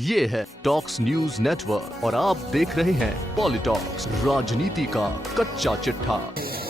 ये है talks news network और आप देख रहे हैं पॉलिटॉक्स, राजनीति का कच्चा चिट्ठा।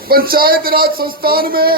पंचायत राज संस्थान में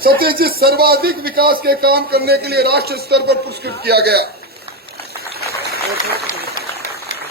सत्यजित सर्वाधिक विकास के काम करने के लिए राष्ट्रीय स्तर पर पुरस्कृत किया गया।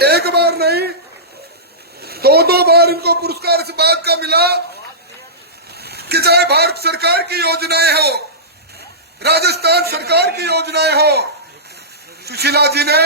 एक बार नहीं, दो बार इनको पुरस्कार इस बात का मिला कि चाहे भारत सरकार की योजनाएं हो, राजस्थान सरकार की योजनाएं हो, सुशीला जी ने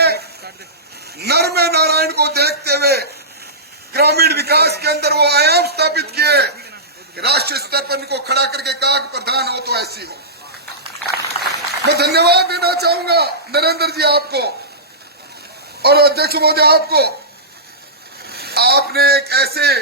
नर में नारायण को देखते हुए ग्रामीण विकास के अंदर वो आयाम स्थापित किए, राष्ट्रीय स्तर पर इनको खड़ा करके कहा कि प्रधान हो तो ऐसी हो। मैं धन्यवाद देना चाहूंगा नरेंद्र जी आपको और अध्यक्ष महोदय आपको। आपने एक ऐसे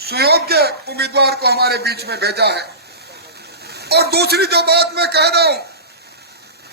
सुयोग्य उम्मीदवार को हमारे बीच में भेजा है। और दूसरी जो बात मैं कह रहा हूं,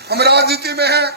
हम राजनीति में हैं,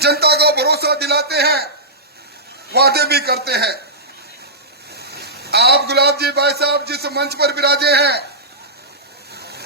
जनता को भरोसा दिलाते हैं, वादे भी करते हैं। आप गुलाब जी भाई साहब जिस मंच पर विराजे हैं,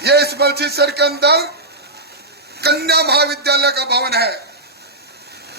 ये इस मलसीसर के अंदर कन्या महाविद्यालय का भवन है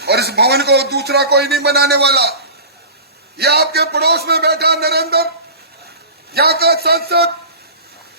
और इस भवन को दूसरा कोई नहीं बनाने वाला। ये आपके पड़ोस में बैठा नरेंद्र, यहाँ का सांसद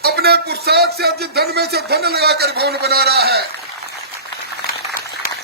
अपने पुरुषार्थ से अपने धन में से धन लगाकर भवन बना रहा है।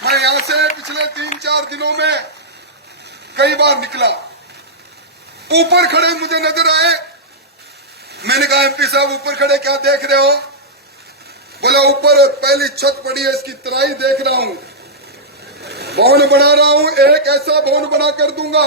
मैं यहां से पिछले 3-4 दिनों में कई बार निकला, ऊपर खड़े मुझे नजर आए। मैंने कहा एमपी साहब ऊपर खड़े क्या देख रहे हो? बोला ऊपर पहली छत पड़ी है, इसकी तराई देख रहा हूं, भवन बना रहा हूं, एक ऐसा भवन बना कर दूंगा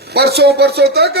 बरसों बरसों तक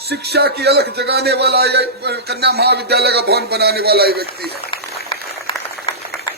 शिक्षा की अलख जगाने वाला कन्या महाविद्यालय का भवन बनाने वाला ये व्यक्ति है।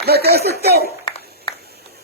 मैं कह सकता हूं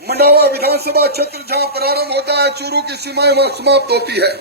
मंडावा विधानसभा क्षेत्र जहां प्रारंभ होता है, चूरू की सीमाएं वहां समाप्त होती है।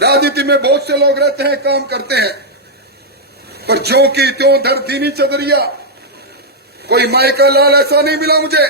राजनीति में बहुत से लोग रहते हैं, काम करते हैं, पर ज्यों की त्यों धर दीनी चदरिया, कोई माई का लाल ऐसा नहीं मिला मुझे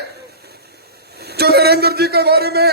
जो नरेंद्र जी के बारे में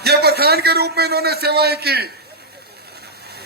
ये बखान के रूप में इन्होंने सेवाएं की।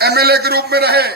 एमएलए के रूप में रहे,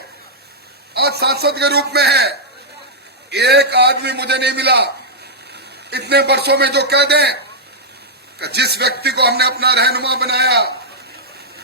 आज सांसद के रूप में है। एक आदमी मुझे नहीं मिला इतने वर्षों में जो कह दें कि जिस व्यक्ति को हमने अपना रहनुमा बनाया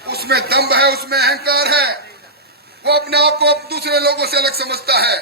उसमें दम्भ है, उसमें अहंकार है, वो अपने आप को दूसरे लोगों से अलग समझता है।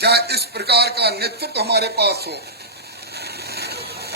जहां इस प्रकार का नेतृत्व हमारे पास हो।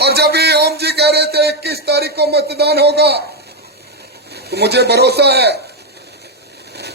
और जब ये ओम जी कह रहे थे 21 तारीख को मतदान होगा, तो मुझे भरोसा है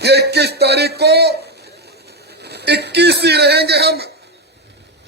ये 21 तारीख को 21 ही रहेंगे हम,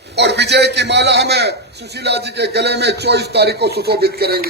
और विजय की माला हमें सुशीला जी के गले में 24 तारीख को सुशोभित करेंगे।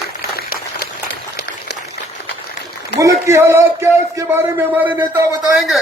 मुल्क की हालात क्या है इसके बारे में हमारे नेता बताएंगे,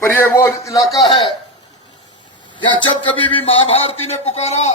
पर यह वो इलाका है जहां जब कभी भी महाभारती ने पुकारा,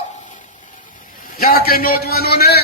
यहाँ के नौजवानों ने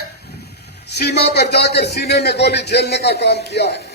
सीमा पर जाकर सीने में गोली झेलने का काम किया है।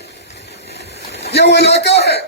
ये वो इलाका है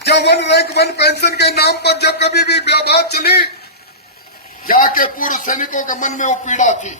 जहां 1 रैंक 1 पेंशन के नाम पर जब कभी भी बात चली, यहाँ के पूर्व सैनिकों के मन में वो पीड़ा थी,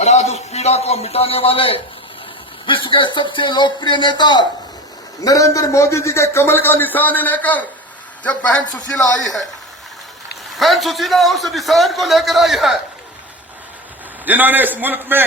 और आज उस पीड़ा को मिटाने वाले विश्व के सबसे लोकप्रिय नेता नरेंद्र मोदी जी के कमल का निशान लेकर जब बहन सुशीला आई है, बहन सुशीला उस निशान को लेकर आई है जिन्होंने इस मुल्क में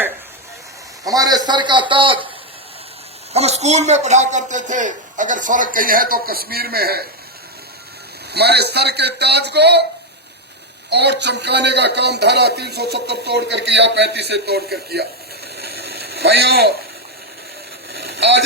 हमारे सर का ताज, हम स्कूल में पढ़ा करते थे, अगर स्वर्ग कहीं है तो कश्मीर में है। हमारे सर के ताज को और चमकाने का काम धारा 370 तोड़कर किया, 35 से तोड़कर किया। भाइयों, आज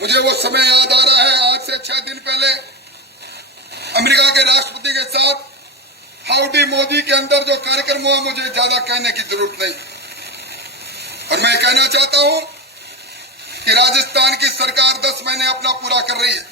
मुझे वो समय याद आ रहा है, आज से 6 दिन पहले अमेरिका के राष्ट्रपति के साथ हाउडी मोदी के अंदर जो कार्यक्रम हुआ, मुझे ज्यादा कहने की जरूरत नहीं। और मैं कहना चाहता हूं कि राजस्थान की सरकार 10 महीने अपना पूरा कर रही है।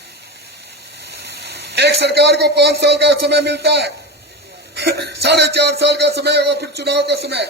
एक सरकार को 5 साल का समय मिलता है, 4.5 साल का समय और फिर चुनाव का समय।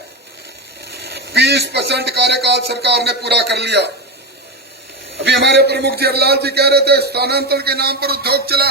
20% कार्यकाल सरकार ने पूरा कर लिया। अभी हमारे प्रमुख जवाहरलाल जी कह रहे थे स्थानांतरण के नाम पर उद्योग चला।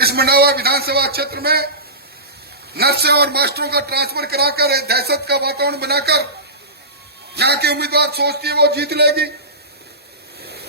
इस मंडावा विधानसभा क्षेत्र में नर्सें और मास्टरों का ट्रांसफर कराकर दहशत का वातावरण बनाकर यहाँ की उम्मीदवार सोचती है वो जीत लेगी।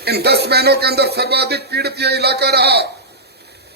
इन 10 महीनों के अंदर सर्वाधिक पीड़ित यह इलाका रहा,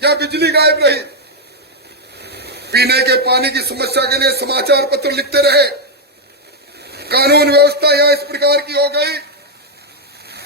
यहाँ बिजली गायब रही। पीने के पानी की समस्या के लिए समाचार पत्र लिखते रहे। कानून व्यवस्था यहाँ इस प्रकार की हो गई,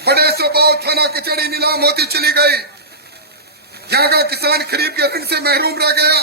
बड़े स्वभाव थाना कचहरी नीलाम होती चली गई। यहाँ का किसान खरीफ के ऋण से महरूम रह गया।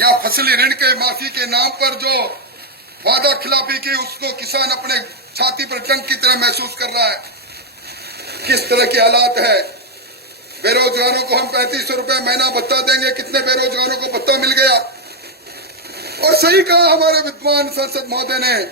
या फसली ऋण के माफी के नाम पर जो वादा खिलाफी की, उसको किसान अपने छाती पर जंग की तरह महसूस कर रहा है। किस तरह के हालात है। बेरोजगारों को हम 3500 रुपए महीना भत्ता देंगे, कितने बेरोजगारों को भत्ता मिल गया। और सही कहा हमारे विद्वान सांसद महोदय ने,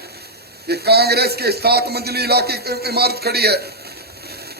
कि कांग्रेस के 7 मंजिली इलाके इमारत खड़ी है।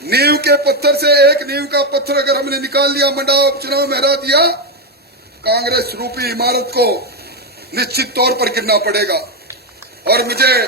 नींव के पत्थर से एक नींव का पत्थर अगर हमने निकाल लिया, मंडावा उपचुनाव में हरा दिया, कांग्रेस रूपी इमारत को निश्चित तौर पर गिरना पड़ेगा। और मुझे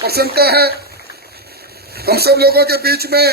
प्रसन्नता है, हम सब लोगों के बीच में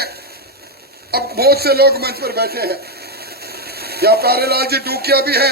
अब बहुत से लोग मंच पर बैठे हैं। यहाँ प्यारेलाल जी डूकिया भी है,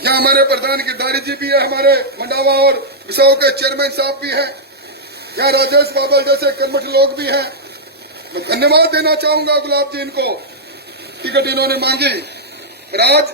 यहाँ हमारे प्रधान गिरधारी जी भी है, हमारे मंडावा और विसाऊ के चेयरमैन साहब भी हैं, यहाँ राजेश बाबल जैसे कर्मठ लोग भी हैं। मैं धन्यवाद देना चाहूंगा गुलाब जी, इनको टिकट इन्होंने मांगी और आज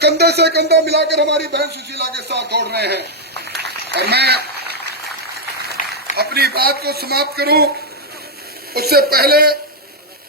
कंधे से कंधा मिलाकर हमारी बहन सुशीला के साथ दौड़ रहे हैं। और मैं अपनी बात को समाप्त करूं उससे पहले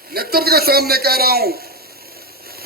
नेतृत्व के सामने कह रहा हूं,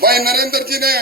भाई नरेंद्र जी ने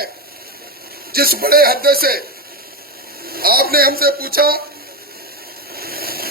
जिस बड़े हृदय से आपने हमसे पूछा,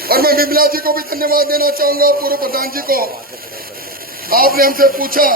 और मैं विमला जी को भी धन्यवाद देना चाहूंगा, पूर्व प्रधान जी को, आपने हमसे पूछा,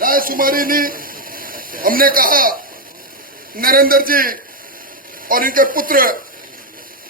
राय शुमारी ली, हमने कहा नरेंद्र जी और इनके पुत्र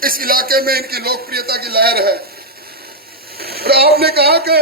इस इलाके में इनकी लोकप्रियता की लहर है। और आपने कहा कि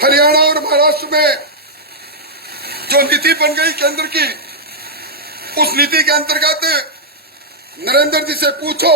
हरियाणा और महाराष्ट्र में जो नीति बन गई केंद्र की, उस नीति के अंतर्गत नरेंद्र जी से पूछो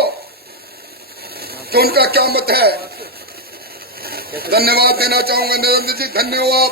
तो उनका क्या मत है। धन्यवाद देना चाहूंगा नरेंद्र जी, धन्यवाद।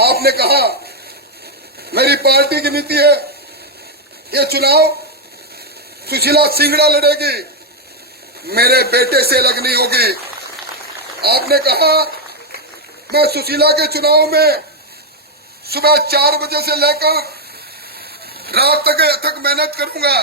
आपने कहा मेरी पार्टी की नीति है, ये चुनाव सुशीला सिंगड़ा लड़ेगी, मेरे बेटे से लगनी होगी। आपने कहा मैं सुशीला के चुनाव में सुबह 4 बजे से लेकर रात तक अथक मेहनत करूंगा।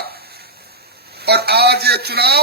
और आज ये चुनाव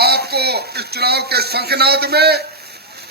आपको इस चुनाव के शंखनाद में,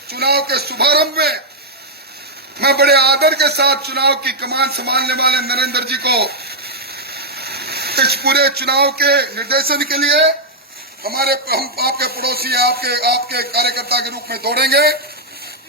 चुनाव के शुभारंभ में, मैं बड़े आदर के साथ चुनाव की कमान संभालने वाले नरेंद्र जी को इस पूरे चुनाव के निर्देशन के लिए हम आपके पड़ोसी, आपके कार्यकर्ता के रूप में दौड़ेंगे।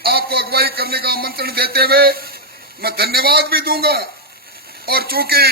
आपको अगुवाई करने का आमंत्रण देते हुए मैं धन्यवाद भी दूंगा। और चूंकि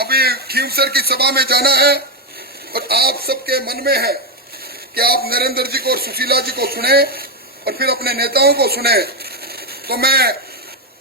अभी खीमसर की सभा में जाना है और आप सबके मन में है कि आप नरेंद्र जी को और सुशीला जी को सुने और फिर अपने नेताओं को सुने, तो मैं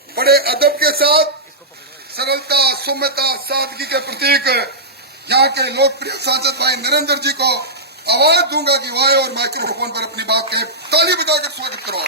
बड़े अदब के साथ, सरलता, सौम्यता, सादगी के प्रतीक यहाँ के लोकप्रिय सांसद भाई नरेंद्र जी को आवाज दूंगा कि वो आए और माइक्रोफोन पर अपनी बात कहें। ताली बजाकर स्वागत करो।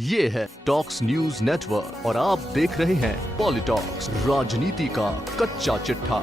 ये है टॉक्स न्यूज नेटवर्क और आप देख रहे हैं पॉलिटॉक्स, राजनीति का कच्चा चिट्ठा।